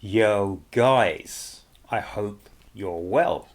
Yo, guys, I hope you're well.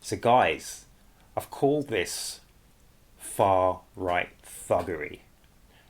So, guys, I've called this far right thuggery.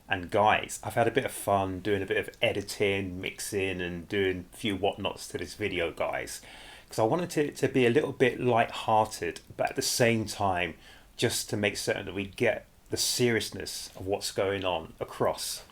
And, guys, I've had a bit of fun doing a bit of editing, mixing, and doing a few whatnots to this video, guys. Because I wanted it to be a little bit light-hearted, but at the same time, just to make certain that we get the seriousness of what's going on across.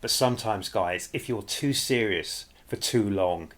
But sometimes, guys, if you're too serious for too long,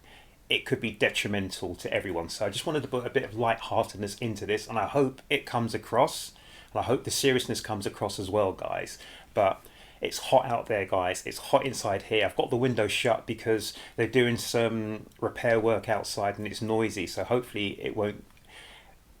it could be detrimental to everyone. So I just wanted to put a bit of lightheartedness into this, and I hope it comes across, and I hope the seriousness comes across as well, guys. But it's hot out there, guys. It's hot inside here. I've got the window shut because they're doing some repair work outside and it's noisy, so hopefully it won't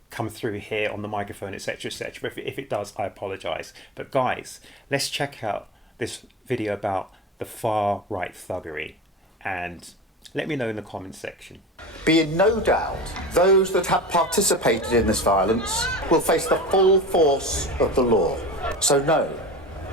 come through here on the microphone, etc, etc. But if it does, I apologize. But guys, let's check out this video about the far right thuggery, and let me know in the comments section. Be in no doubt, those that have participated in this violence will face the full force of the law. So no,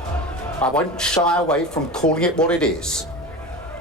I won't shy away from calling it what it is.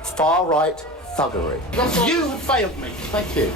Far right thuggery. You have failed me. Thank you.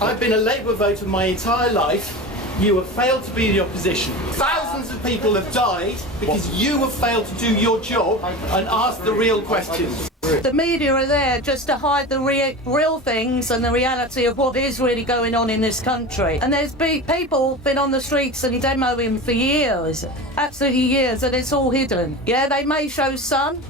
I've been a Labour voter my entire life. You have failed to be the opposition. Thousands of people have died because you have failed to do your job and ask the real questions. The media are there just to hide the real things and the reality of what is really going on in this country. And there's people been on the streets and demoing for years, absolutely years, and it's all hidden. Yeah, they may show some,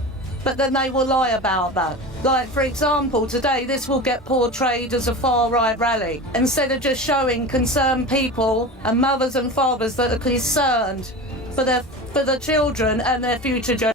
but then they will lie about that. Like, for example, today this will get portrayed as a far-right rally, instead of just showing concerned people and mothers and fathers that are concerned for the children and their future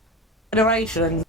generations.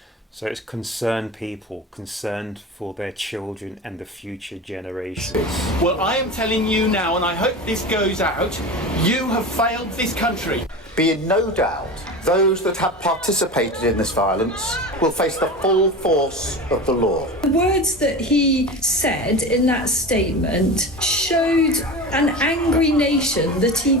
So it's concerned people, concerned for their children and the future generations. Well, I am telling you now, and I hope this goes out, you have failed this country. Be in no doubt, those that have participated in this violence will face the full force of the law. The words that he said in that statement showed an angry nation that he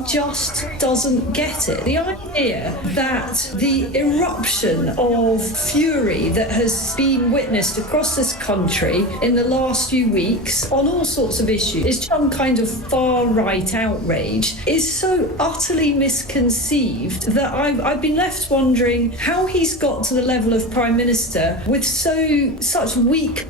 just doesn't get it. The idea that the eruption of fury that has been witnessed across this country in the last few weeks on all sorts of issues is some kind of far-right outrage is so utterly misconceived that I've been left wondering how he's got to the level of Prime Minister with such weak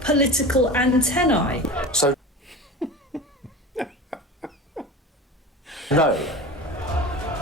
political antennae. So no,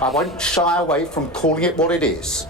I won't shy away from calling it what it is.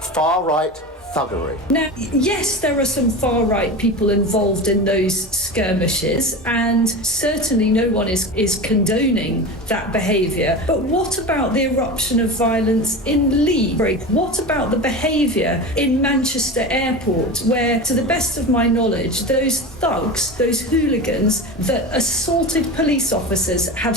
Far-right thuggery. Now, yes, there are some far-right people involved in those skirmishes, and certainly no one is condoning that behaviour. But what about the eruption of violence in Leeds? What about the behaviour in Manchester Airport, where, to the best of my knowledge, those thugs, those hooligans that assaulted police officers have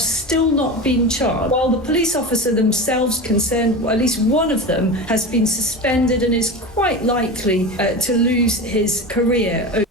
still not been charged, while the police officer themselves concerned, well, at least one of them has been suspended and is quite likely to lose his career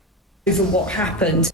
over what happened.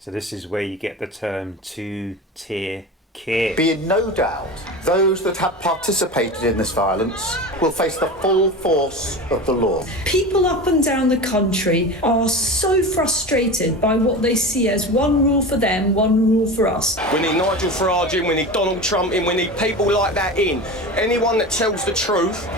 So this is where you get the term two-tier care. Be in no doubt, those that have participated in this violence will face the full force of the law. People up and down the country are so frustrated by what they see as one rule for them, one rule for us. We need Nigel Farage in, we need Donald Trump in, we need people like that in. Anyone that tells the truth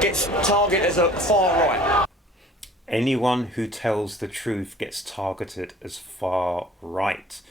gets targeted as a far right. Anyone who tells the truth gets targeted as far right.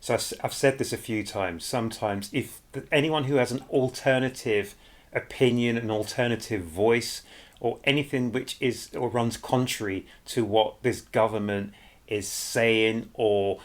So I've said this a few times. Sometimes if anyone who has an alternative opinion, an alternative voice, or anything which is or runs contrary to what this government is saying, or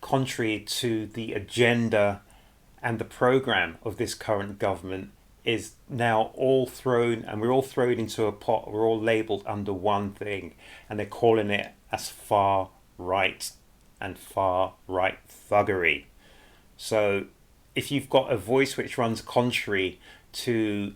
contrary to the agenda and the program of this current government, is now all thrown, and we're all thrown into a pot. We're all labelled under one thing, and they're calling it as far right and far right thuggery. So if you've got a voice which runs contrary to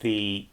the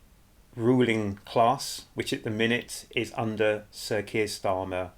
ruling class, which at the minute is under Sir Keir Starmer,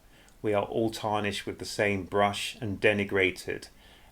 we are all tarnished with the same brush and denigrated,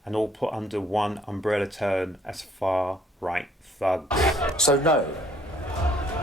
and all put under one umbrella term as far right thugs. So no,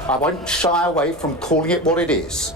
I won't shy away from calling it what it is.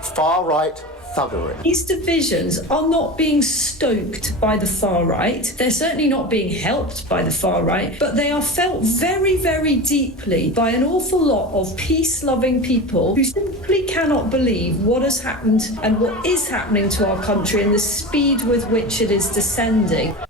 Far right thuggery. These divisions are not being stoked by the far right. They're certainly not being helped by the far right, but they are felt very, very deeply by an awful lot of peace-loving people who simply cannot believe what has happened and what is happening to our country and the speed with which it is descending. I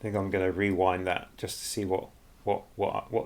think I'm going to rewind that just to see what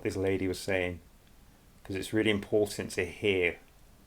this lady was saying, because it's really important to hear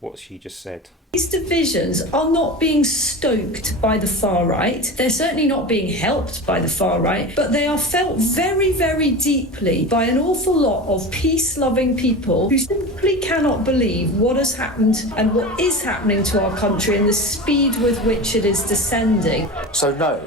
what she just said. These divisions are not being stoked by the far right. They're certainly not being helped by the far right, but they are felt very, very deeply by an awful lot of peace-loving people who simply cannot believe what has happened and what is happening to our country and the speed with which it is descending. So no,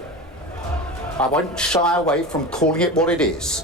I won't shy away from calling it what it is.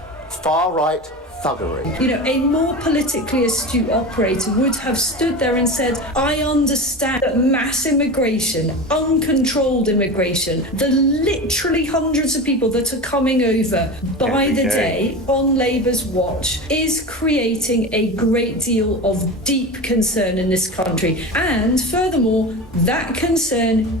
Far-right thuggery. You know, a more politically astute operator would have stood there and said, I understand that mass immigration, uncontrolled immigration, the literally hundreds of people that are coming over by the day on Labour's watch is creating a great deal of deep concern in this country. And furthermore, that concern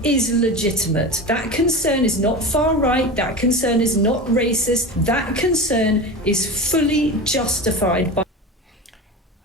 is legitimate. That concern is not far right. That concern is not racist. That concern is fully justified by.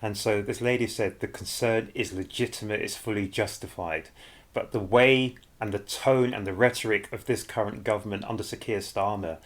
And so this lady said the concern is legitimate, it's fully justified. But the way and the tone and the rhetoric of this current government under Sir Keir Starmer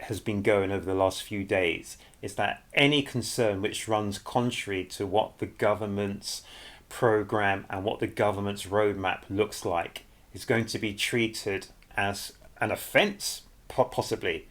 has been going over the last few days is that any concern which runs contrary to what the government's programme and what the government's roadmap looks like is going to be treated as an offence, possibly.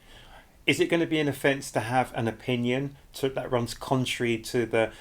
Is it going to be an offence to have an opinion that runs contrary to the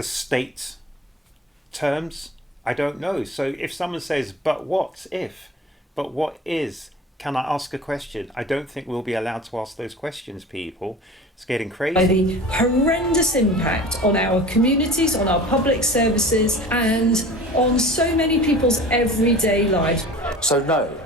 state terms? I don't know. So if someone says, but what if? But what is? Can I ask a question? I don't think we'll be allowed to ask those questions, people. It's getting crazy. By the horrendous impact on our communities, on our public services, and on so many people's everyday lives. So no,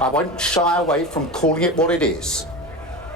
I won't shy away from calling it what it is.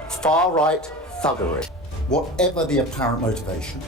Far-right thuggery. Whatever the apparent motivation,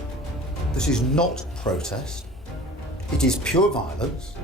this is not protest. It is pure violence,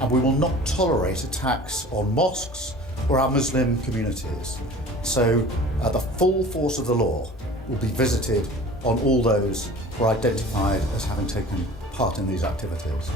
and we will not tolerate attacks on mosques or our Muslim communities. So the full force of the law will be visited on all those who are identified as having taken part in these activities.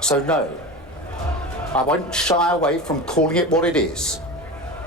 So no, I won't shy away from calling it what it is.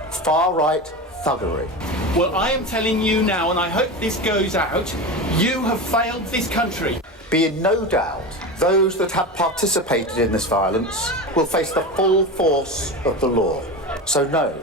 Far-right thuggery. Well, I am telling you now, and I hope this goes out, you have failed this country. Be in no doubt, those that have participated in this violence will face the full force of the law. So no,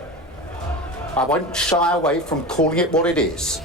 I won't shy away from calling it what it is.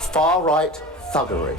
Far-right thuggery.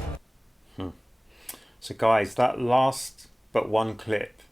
So guys, that last but one clip,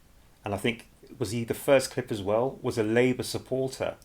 and I think was he the first clip as well, was a Labour supporter.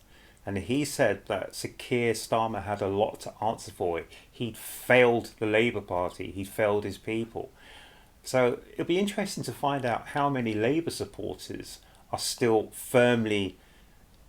And he said that Sir Keir Starmer had a lot to answer for. He'd failed the Labour Party. He'd failed his people. So it'll be interesting to find out how many Labour supporters are still firmly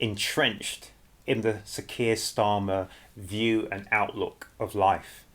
entrenched in the Sir Keir Starmer view and outlook of life.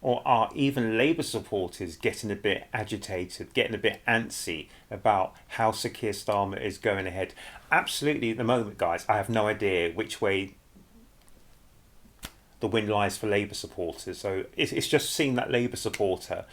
Or are even Labour supporters getting a bit agitated, getting a bit antsy about how Sir Keir Starmer is going ahead? Absolutely, at the moment, guys, I have no idea which way the wind lies for Labour supporters. So it's just seeing that Labour supporter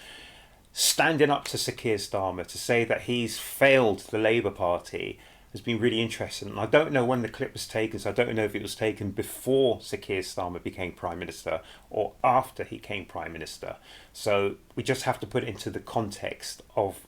standing up to Sir Keir Starmer to say that he's failed the Labour Party has been really interesting. And I don't know when the clip was taken, so I don't know if it was taken before Sir Keir Starmer became Prime Minister or after he became Prime Minister. So we just have to put it into the context of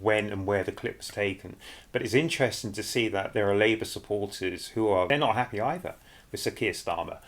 when and where the clip was taken. But it's interesting to see that there are Labour supporters they're not happy either with Sir Keir Starmer.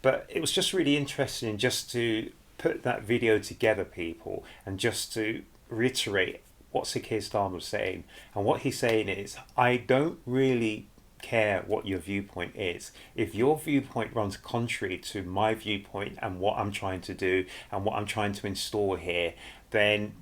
But it was just really interesting just to put that video together, people, and just to reiterate what Sir Keir Starmer was saying. And what he's saying is, I don't really care what your viewpoint is. If your viewpoint runs contrary to my viewpoint and what I'm trying to do and what I'm trying to install here, then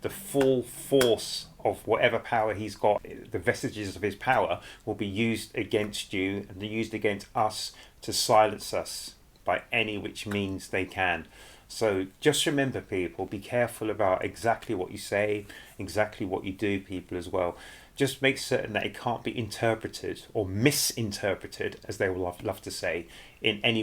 the full force of whatever power he's got, the vestiges of his power, will be used against you and used against us to silence us by any which means they can. So just remember, people, be careful about exactly what you say, exactly what you do, people, as well. Just make certain that it can't be interpreted or misinterpreted, as they will love to say, in any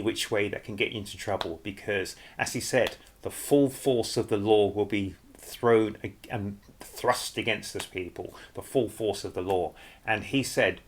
which way that can get you into trouble. Because, as he said, the full force of the law will be thrown and thrust against us, people. The full force of the law. And he said,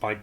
by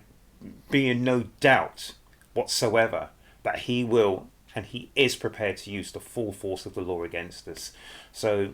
being no doubt whatsoever, that he will and he is prepared to use the full force of the law against us. So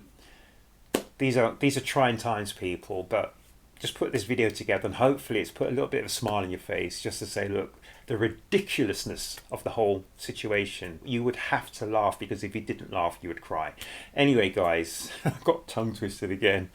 these are trying times, people, but just put this video together and hopefully it's put a little bit of a smile on your face, just to say, look, the ridiculousness of the whole situation. You would have to laugh, because if you didn't laugh, you would cry. Anyway, guys, I've got tongue twisted again.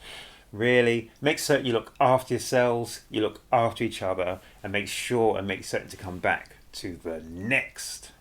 Really, make certain you look after yourselves, you look after each other, and make certain to come back to the next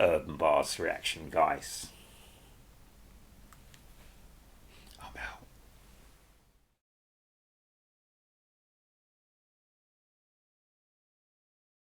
Urb'n Barz reaction, guys.